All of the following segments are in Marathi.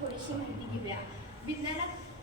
थोडीशी माहिती घेऊया.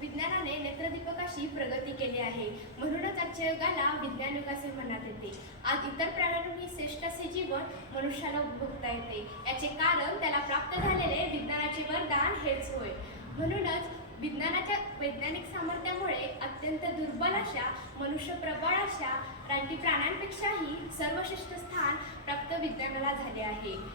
विज्ञानाने नेत्रदीपकाशी प्रगती केली आहे, म्हणूनच आजच्या युगाला विज्ञान युग असे म्हणण्यात येते. आज इतर प्राण्यांहूनही श्रेष्ठ असे जीवन मनुष्याला उपभोगता येते. याचे कारण त्याला प्राप्त झालेले विज्ञानाचे वरदान हेच होय. म्हणूनच विज्ञानाच्या वैज्ञानिक सामर्थ्यामुळे अत्यंत दुर्बल अशा मनुष्य प्रबळ अशा रानटी प्राण्यांपेक्षाही सर्वश्रेष्ठ स्थान प्राप्त विज्ञानाला झाले आहे.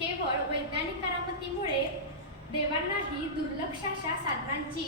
केवळ वैज्ञानिक करामतीमुळे देवांनाही दुर्लक्ष अशा साधनांची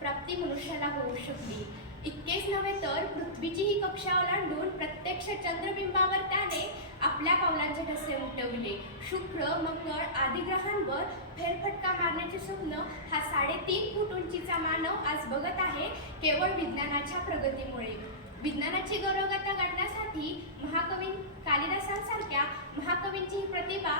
प्राप्ती मनुष्याला होऊ शकली. इतकेच नव्हे तर पृथ्वीचीही कक्षा ओलांडून प्रत्यक्ष चंद्रबिंबावर त्याने आपल्या पावलांचे ठसे उमटविले. शुक्र, मंगळ आदी ग्रहांवर फेरफटका मारण्याचे स्वप्न हा 3.5 फूट उंचीचा मानव आज बघत आहे, केवळ विज्ञानाच्या प्रगतीमुळे. विज्ञानाची गौरवगाथा गाठण्यासाठी महाकवी कालिदासांसारख्या महाकवींची ही प्रतिभा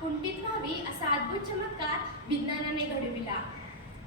कुंठित व्हावी असा अद्भुत चमत्कार विज्ञानाने घडविला.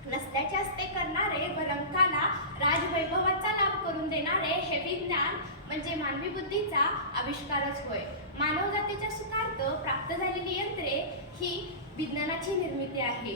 नसल्याचे असते करणारे व रंकाला राजवैभवाचा लाभ करून देणारे हे विज्ञान म्हणजे मानवी बुद्धीचा आविष्कारच होय. मानवजातीच्या सुखार्थ प्राप्त झालेली यंत्रे ही विज्ञानाची निर्मिती आहे.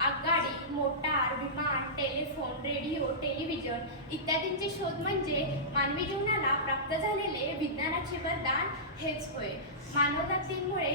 आगगाडी, मोटार, विमान, टेलिफोन, रेडिओ, टेलिव्हिजन इत्यादींचे शोध म्हणजे मानवी जीवनाला प्राप्त झालेले विज्ञानाचे वरदान हेच होय. मानवजातीमुळे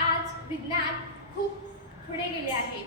आज विज्ञान खूप पुढे गेले आहे.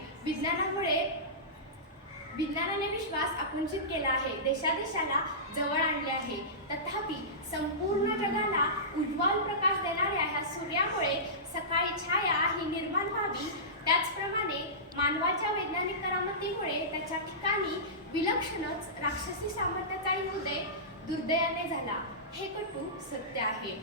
विज्ञानाने विश्वास आकुंचित केला आहे, देशादेशाला जवळ आणले आहे. तथापि संपूर्ण जगाला उज्ज्वल प्रकाश देणाऱ्या ह्या सूर्यामुळे सकाळी छाया ही निर्माण व्हावी, त्याचप्रमाणे मानवाच्या वैज्ञानिक करामतीमुळे त्याच्या ठिकाणी विलक्षणच राक्षसी सामर्थ्याचाही उदय दुर्दैवाने झाला. हे कटू सत्य आहे.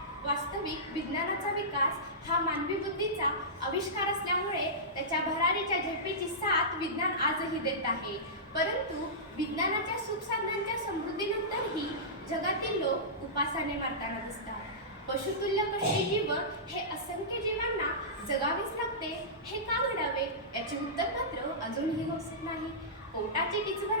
वास्तविक विज्ञानाचा विकास हा मानवी बुद्धीचा आविष्कार असल्यामुळे त्याच्या भरारीच्या झेपेची साथ विज्ञान आजही देत आहे. परंतु विज्ञानाच्या सुखसाधनांच्या समृद्धीनंतरही जगातील लोक उपासाने मारताना दिसतात. पशुतुल्य कष्टी जीवन हे असंख्य जीवांना जगावेच लागते, हे का घडावे याचे उत्तर मात्र अजूनही घोषित नाही. पोटाची टिचभर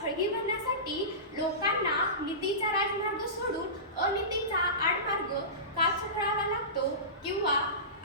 खळगी भरण्यासाठी लोकांना नीतीचा राजमार्ग सोडून अनीतीचा आडमार्ग का चुकवावा लागतो, किंवा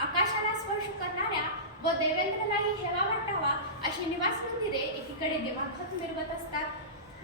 आकाशाला स्पर्श करणाऱ्या व देवेंद्रलाही हेवा वाटावा अशी निवास मंदिरे एकीकडे दिमाखात मिरवत असतात.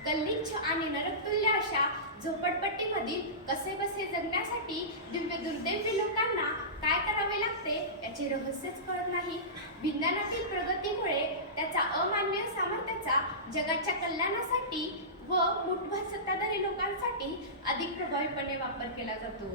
गल्लीच्छ आणि नरकतुल्य अशा झोपडपट्टीमधील कसेबसे जगण्यासाठी दिव्य दुर्दैवी लोकांना काय करावे लागते याचे रहस्यच कळत नाही. विज्ञानातील प्रगतीमुळे त्याचा अमान्य सामर्थ्याचा जगाच्या कल्याणासाठी व मुठभर सत्ताधारी लोकांसाठी अधिक प्रभावीपणे वापर केला जातो.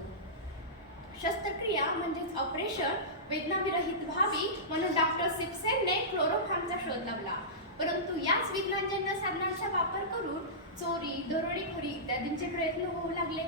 शस्त्रक्रिया म्हणजेच ऑपरेशन वेदनाविरहित व्हावी म्हणून डॉक्टर सिप्सेनने क्लोरोफॉर्मचा शोध लावला. परंतु याच विज्ञानजन्य साधनांचा वापर करून चोरी, दरोडेखोरी इत्यादींचे प्रयत्न होऊ लागले.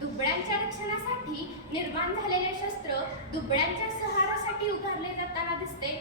दुबळ्यांच्या रक्षणासाठी निर्माण झालेले शस्त्र दुबळ्यांच्या संहारासाठी उभारले जाताना दिसते.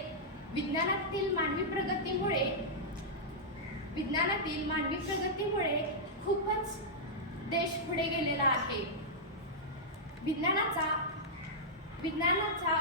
विज्ञानातील मानवी प्रगतीमुळे खूपच देश पुढे गेलेला आहे. विज्ञानाचा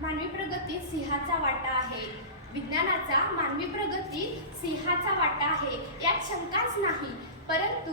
मानवी प्रगतीत सिंहाचा वाटा आहे. विज्ञानाचा मानवी प्रगतीत सिंहाचा वाटा आहे यात शंकाच नाही. परंतु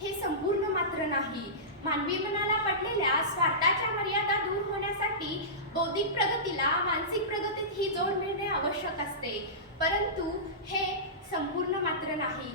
हे संपूर्ण मात्र नाही. मानवी मनाला पडलेल्या स्वार्थाच्या मर्यादा दूर होण्यासाठी बौद्धिक प्रगतीला मानसिक प्रगतीत ही जोड मिळणे आवश्यक असते. परंतु हे संपूर्ण मात्र नाही.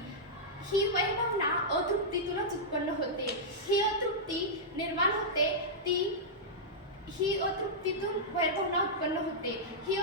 ही वैभावना अतृप्तीतूनच उत्पन्न होते. ही अतृप्तीतून वैभावना उत्पन्न होते. ही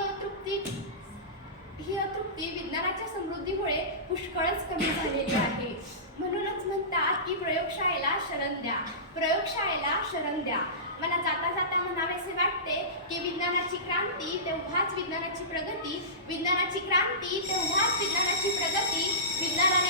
अतृप्ती विज्ञानाच्या समृद्धीमुळे पुष्कळच कमी झालेली आहे. म्हणूनच म्हणतात की प्रयोगशाळेला शरण द्या. मला जाता जाता म्हणावेसे वाटते की विज्ञानाची क्रांती तेव्हाच विज्ञानाची प्रगती, विज्ञानाने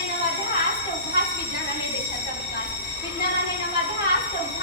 नवा ध्यास तेव्हाच विज्ञानाने देशाचा विकास, विज्ञानाने नवा ध्यास तेव्हा